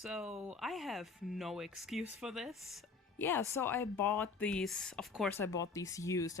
So I have no excuse for this. Yeah, so I bought these. Of course, I bought these used.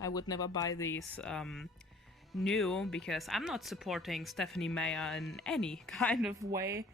I would never buy these new because I'm not supporting Stephanie Meyer in any kind of way.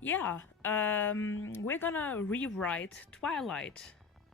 Yeah, we're gonna rewrite Twilight.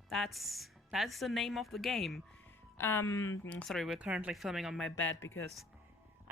That's the name of the game. Sorry, we're currently filming on my bed because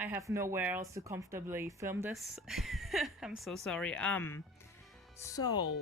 I have nowhere else to comfortably film this. I'm so sorry. So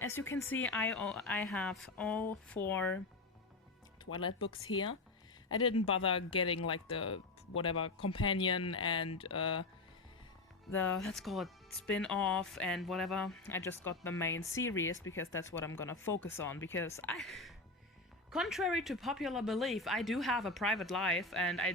as you can see, I have all 4 Twilight books here. I didn't bother getting like the whatever companion and the, let's call it, spin-off and whatever. I just got the main series because that's what I'm gonna focus on, because contrary to popular belief, I do have a private life and I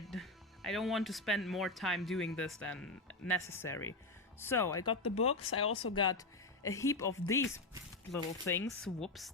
don't want to spend more time doing this than necessary. So I got the books. I also got a heap of these little things. Whoops.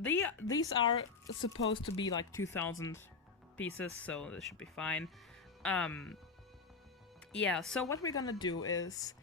These are supposed to be like 2,000 pieces, so this should be fine. Yeah, so what we're gonna do is...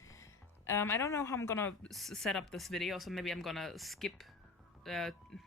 I don't know how I'm gonna set up this video, so maybe I'm gonna skip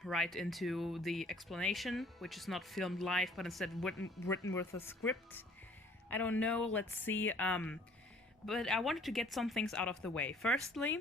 right into the explanation, which is not filmed live, but instead written with a script. I don't know, let's see. But I wanted to get some things out of the way. Firstly,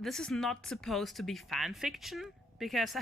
this is not supposed to be fan fiction, because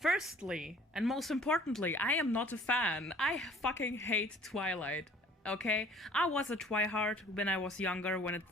firstly, and most importantly, I am not a fan. I fucking hate Twilight, okay? I was a twihard when I was younger, when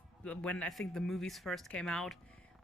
I think the movies first came out.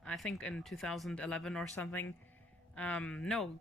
I think in 2011 or something. No,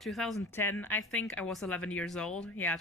2010, I think. I was 11 years old. Yeah,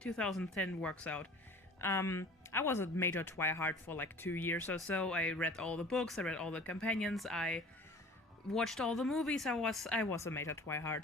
2010 works out. I was a major twihard for like 2 years or so. I read all the books, I read all the companions, I watched all the movies. I was a major twihard.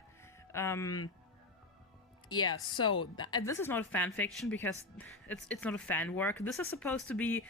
Yeah, so this is not a fan fiction because it's not a fan work. This is supposed to be,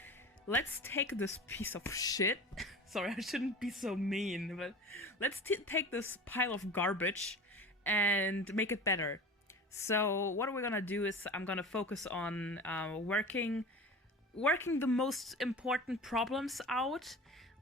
let's take this piece of shit. Sorry, I shouldn't be so mean, but let's take this pile of garbage and make it better. So what we're gonna do is I'm gonna focus on working the most important problems out.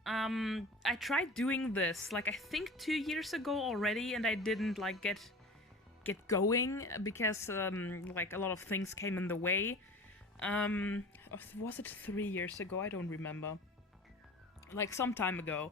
I tried doing this like I think 2 years ago already, and I didn't like get going because like a lot of things came in the way. Was it 3 years ago? I don't remember. Like some time ago.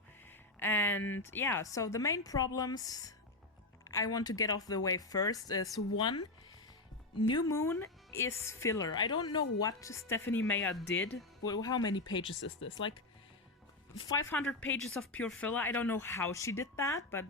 And yeah, so the main problems I want to get off the way first is 1, New Moon is filler. I don't know what Stephanie Meyer did. Well, how many pages is this? Like 500 pages of pure filler. I don't know how she did that, but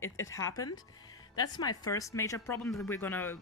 it happened. That's my first major problem, that we're gonna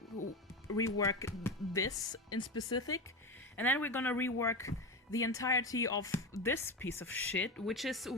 rework this in specific. And then we're gonna rework the entirety of this piece of shit, which is...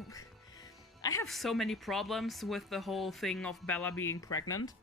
I have so many problems with the whole thing of Bella being pregnant.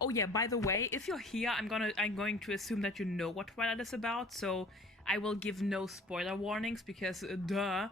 Oh yeah, by the way, if you're here, I'm going to assume that you know what Twilight is about, so I will give no spoiler warnings because, duh,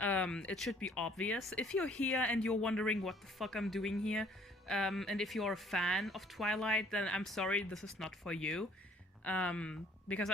it should be obvious. If you're here and you're wondering what the fuck I'm doing here, and if you're a fan of Twilight, then I'm sorry, this is not for you. Because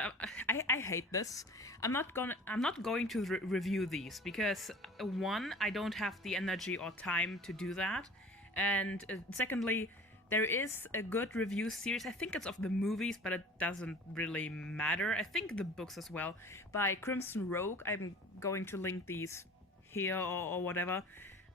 I hate this. I'm not going to review these because 1, I don't have the energy or time to do that, and secondly, there is a good review series. I think it's of the movies, but it doesn't really matter. I think the books as well, by Crimson Rogue. I'm going to link these here or whatever.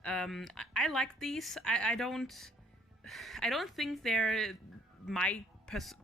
I like these. I don't think they're my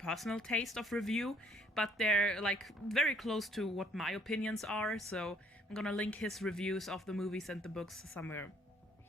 personal taste of review, but they're like very close to what my opinions are, so I'm gonna link his reviews of the movies and the books somewhere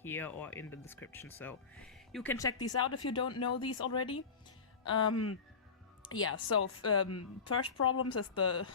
here or in the description, so you can check these out if you don't know these already. Yeah, so first problems is I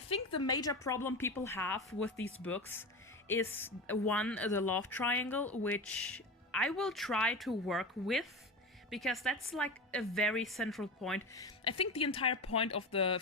think the major problem people have with these books is 1, the love triangle, which I will try to work with, because that's like a very central point. I think the entire point of the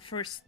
first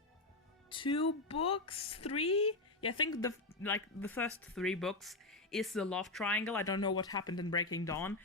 2 books, 3? Yeah, I think the first 3 books is the love triangle. I don't know what happened in Breaking Dawn.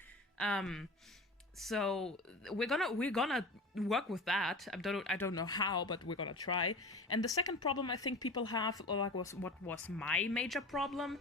So we're gonna work with that. I don't know how, but we're gonna try. And the second problem I think people have, or like what was my major problem,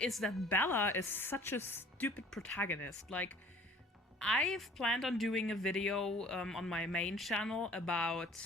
is that Bella is such a stupid protagonist. Like, I've planned on doing a video on my main channel about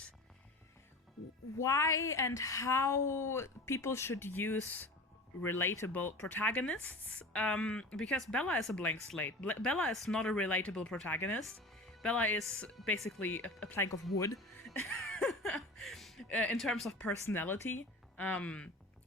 why and how people should use relatable protagonists, because Bella is a blank slate. Bella is not a relatable protagonist. Bella is basically a plank of wood in terms of personality, a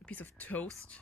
piece of toast.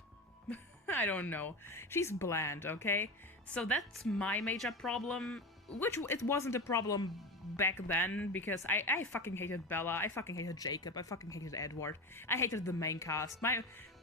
I don't know. She's bland, okay? So that's my major problem, which it wasn't a problem back then, because I fucking hated Bella, I fucking hated Jacob, I fucking hated Edward, I hated the main cast.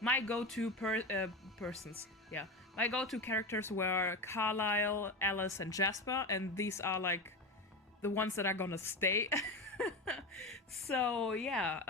My go-to persons, yeah, my go-to characters were Carlisle, Alice, and Jasper, and these are like the ones that are gonna stay. So yeah,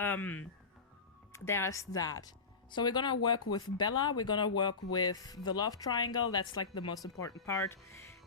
there's that. So we're gonna work with Bella, we're gonna work with the love triangle, that's like the most important part,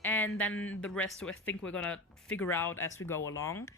and then the rest I think we're gonna figure out as we go along.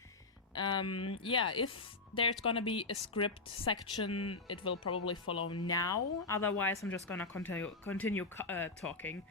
Yeah, if there's gonna be a script section, it will probably follow now, otherwise I'm just gonna continue talking.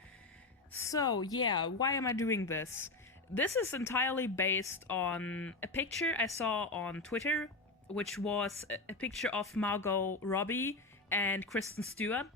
So yeah, why am I doing this? This is entirely based on a picture I saw on Twitter, which was a picture of Margot Robbie and Kristen Stewart,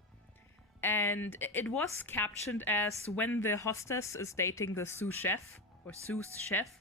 and it was captioned as "when the hostess is dating the sous chef" or sous chef,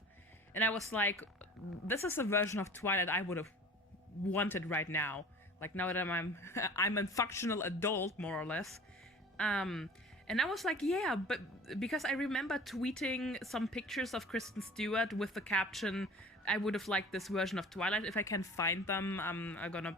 and I was like, this is a version of Twilight I would have wanted right now. Like, now that I'm a functional adult, more or less. And I was like, yeah, but because I remember tweeting some pictures of Kristen Stewart with the caption, I would have liked this version of Twilight. If I can find them, I'm gonna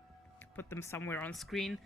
put them somewhere on screen.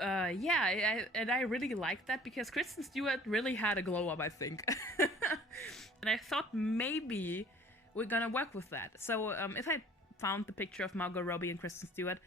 Yeah, I really liked that because Kristen Stewart really had a glow up, I think. And I thought maybe we're gonna work with that. So if I found the picture of Margot Robbie and Kristen Stewart,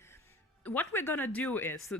what we're gonna do is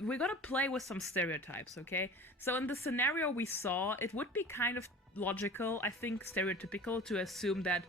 we're gonna play with some stereotypes, okay? So in the scenario we saw, it would be kind of logical, I think stereotypical, to assume that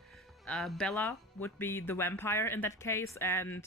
Bella would be the vampire in that case, and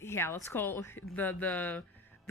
yeah, let's call the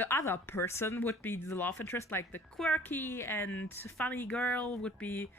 other person would be the love interest, like the quirky and funny girl would be.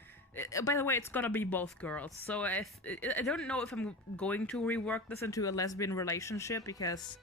By the way, it's gonna be both girls, so I don't know if I'm going to rework this into a lesbian relationship, because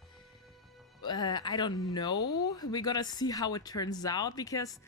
I don't know. We're gonna see how it turns out, because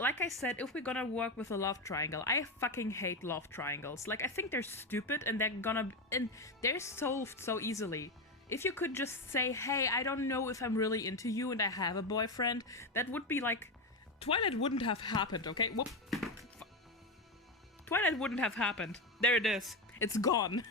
like I said, if we're gonna work with a love triangle, I fucking hate love triangles. Like, I think they're stupid, and they're solved so easily. If you could just say, hey, I don't know if I'm really into you and I have a boyfriend, that would be like, Twilight wouldn't have happened, okay? Whoop. Twilight wouldn't have happened. There it is. It's gone.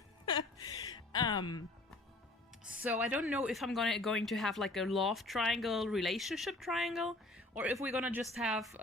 So I don't know if I'm going to have like a love triangle, relationship triangle, or if we're gonna just have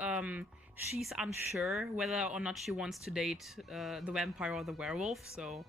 she's unsure whether or not she wants to date the vampire or the werewolf. So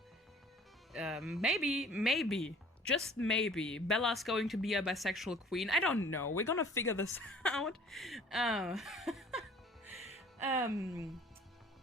maybe, just maybe, Bella's going to be a bisexual queen. I don't know. We're gonna figure this out.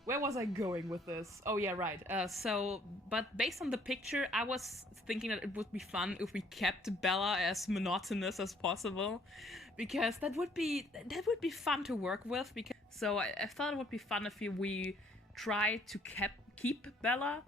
Where was I going with this? Oh yeah, right. But based on the picture, I was thinking that it would be fun if we kept Bella as monotonous as possible, because that would be fun to work with. So I thought it would be fun if we try to keep Bella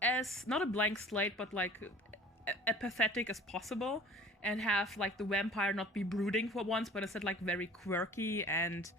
as not a blank slate, but like apathetic as possible, and have like the vampire not be brooding for once, but instead like very quirky and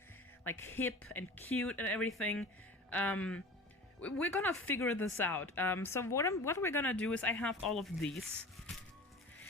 like hip and cute and everything. We're gonna figure this out. So what we're gonna do is, I have all of these.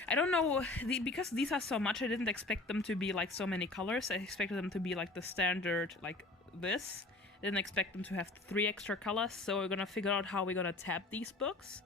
I don't know, because these are so much, I didn't expect them to be like so many colors. I expected them to be like the standard, like this. I didn't expect them to have 3 extra colors, so we're gonna figure out how we're gonna tab these books.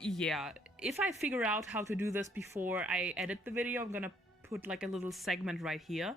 Yeah, if I figure out how to do this before I edit the video, I'm gonna put like a little segment right here.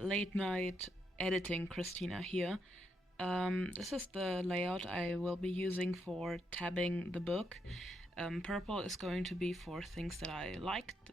Late night editing Christina here. This is the layout I will be using for tabbing the book. Purple is going to be for things that I liked.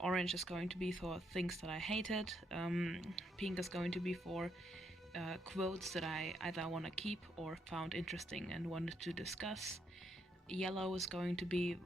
orange is going to be for things that I hated. Pink is going to be for quotes that I either want to keep or found interesting and wanted to discuss. Yellow is going to be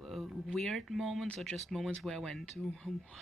weird moments or just moments where I went,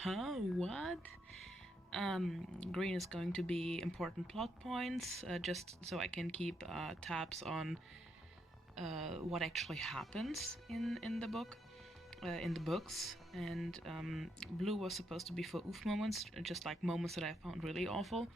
huh, what? Green is going to be important plot points, just so I can keep tabs on what actually happens in the book, in the books. And blue was supposed to be for oof moments, just like moments that I found really awful.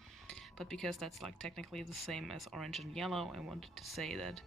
But because that's like technically the same as orange and yellow, I wanted to say that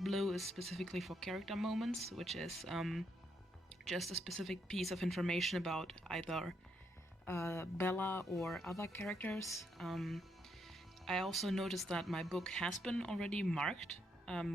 blue is specifically for character moments, which is just a specific piece of information about either Bella or other characters. I also noticed that my book has been already marked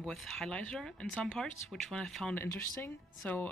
with highlighter in some parts, which one I found interesting. So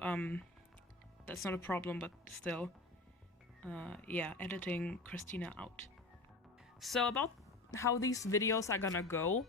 that's not a problem, but still, yeah, editing Christina out. So about how these videos are gonna go.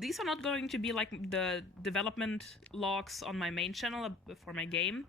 These are not going to be like the development logs on my main channel for my game,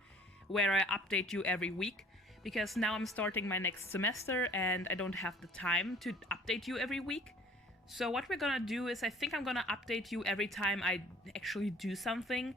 where I update you every week, because now I'm starting my next semester and I don't have the time to update you every week. So what we're gonna do is I think I'm gonna update you every time I actually do something.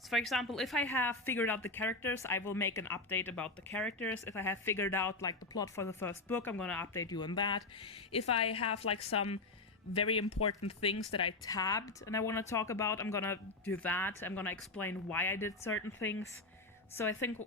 So for example, if I have figured out the characters, I will make an update about the characters. If I have figured out like the plot for the first book, I'm gonna update you on that. If I have like some very important things that I tabbed and I want to talk about, I'm gonna do that. I'm gonna explain why I did certain things. So I think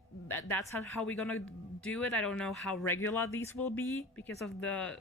that's how we're gonna do it. I don't know how regular these will be because of the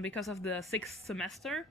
because of the 6th semester.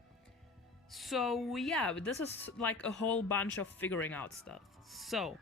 So yeah, this is like a whole bunch of figuring out stuff. So,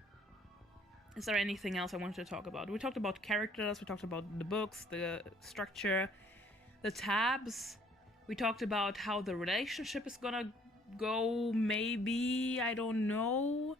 is there anything else I wanted to talk about? We talked about characters, we talked about the books, the structure, the tabs. We talked about how the relationship is gonna go, maybe, I don't know.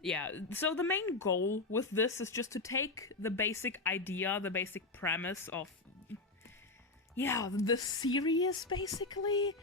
Yeah, so the main goal with this is just to take the basic idea, the basic premise of, yeah, the series, basically,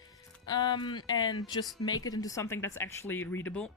and just make it into something that's actually readable.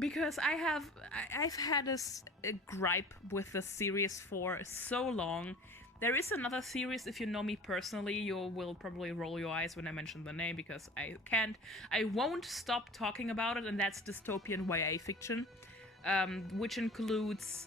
Because I've had a gripe with the series for so long. There is another series, if you know me personally, you will probably roll your eyes when I mention the name, because I won't stop talking about it, and that's dystopian YA fiction, which includes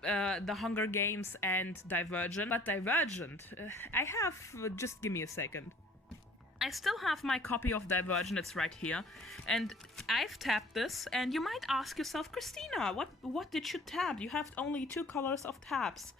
The Hunger Games and Divergent. But Divergent, just give me a second. I still have my copy of Divergent, it's right here, and I've tapped this, and you might ask yourself, Christina, what did you tab? You have only 2 colors of tabs.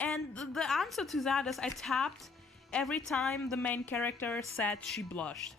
And the answer to that is I tapped every time the main character said she blushed.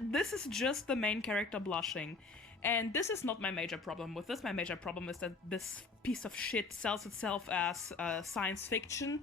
This is just the main character blushing. And this is not my major problem with this. My major problem is that this piece of shit sells itself as science fiction,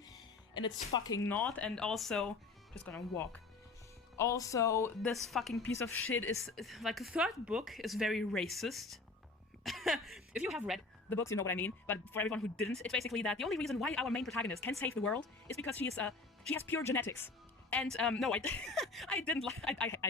and it's fucking not. And also, just gonna walk. Also, this fucking piece of shit is, like, the 3rd book is very racist. If you have read the books, you know what I mean, but for everyone who didn't, it's basically that the only reason why our main protagonist can save the world is because she has pure genetics. And no, I didn't.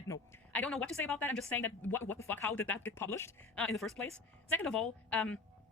No, I don't know what to say about that. I'm just saying that what the fuck? How did that get published in the first place? Second of all,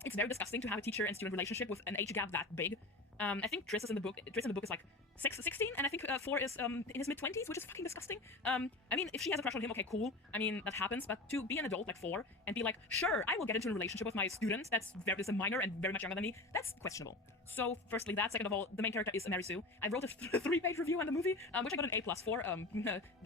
it's very disgusting to have a teacher and student relationship with an age gap that big. I think Triss in the book is like 16, and I think 4 is in his mid-20s, which is fucking disgusting. I mean, if she has a crush on him, okay, cool. I mean, that happens, but to be an adult like 4 and be like, sure, I will get into a relationship with my student that's a minor and very much younger than me, that's questionable. So, firstly that. Second of all, the main character is Mary Sue. I wrote a 3-page review on the movie, which I got an A+ for.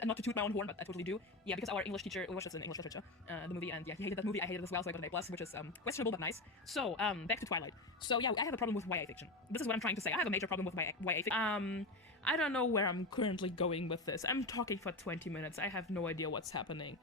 Not to toot my own horn, but I totally do. Yeah, because our English teacher was just in English literature, the movie, and yeah, he hated that movie, I hated it as well, so I got an A+, which is questionable but nice. So, back to Twilight. So yeah, I have a problem with YA fiction. This is what I'm trying to say. I have a major problem with YA fiction. I don't know where I'm currently going with this. I'm talking for 20 minutes. I have no idea what's happening.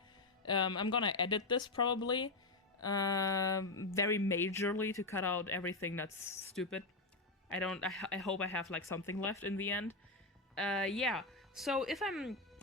I'm gonna edit this probably, very majorly to cut out everything that's stupid. I hope I have like something left in the end. Yeah. So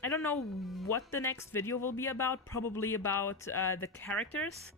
I don't know what the next video will be about. Probably about the characters.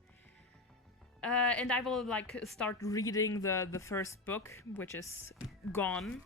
And I will like start reading the first book, which is gone.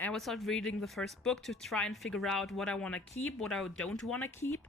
I will start reading the first book to try and figure out what I want to keep, what I don't want to keep.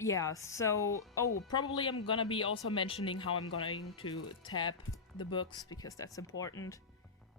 yeah, so, oh, probably I'm gonna be also mentioning how I'm going to tab the books, because that's important.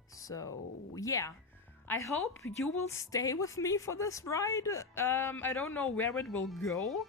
So, yeah. I hope you will stay with me for this ride. I don't know where it will go,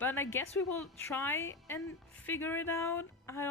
but I guess we will try and figure it out. I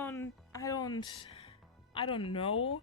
don't know.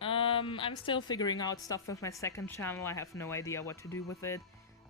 I'm still figuring out stuff with my second channel. I have no idea what to do with it.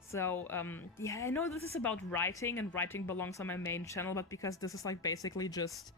So, yeah, I know this is about writing, and writing belongs on my main channel, but because this is like basically just,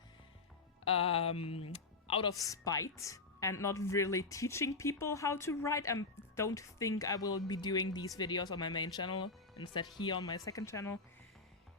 out of spite and not really teaching people how to write, I don't think I will be doing these videos on my main channel, instead here on my second channel.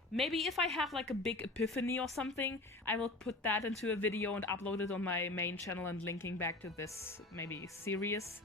Maybe if I have like a big epiphany or something, I will put that into a video and upload it on my main channel and linking back to this maybe series.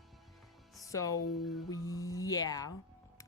So yeah,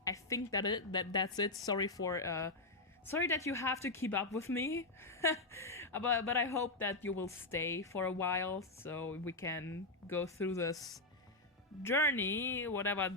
I think that's it. Sorry that you have to keep up with me, but I hope that you will stay for a while so we can go through this journey, whatever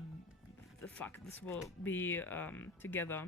the fuck this will be, together.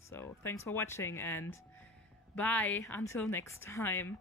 So thanks for watching, and bye until next time.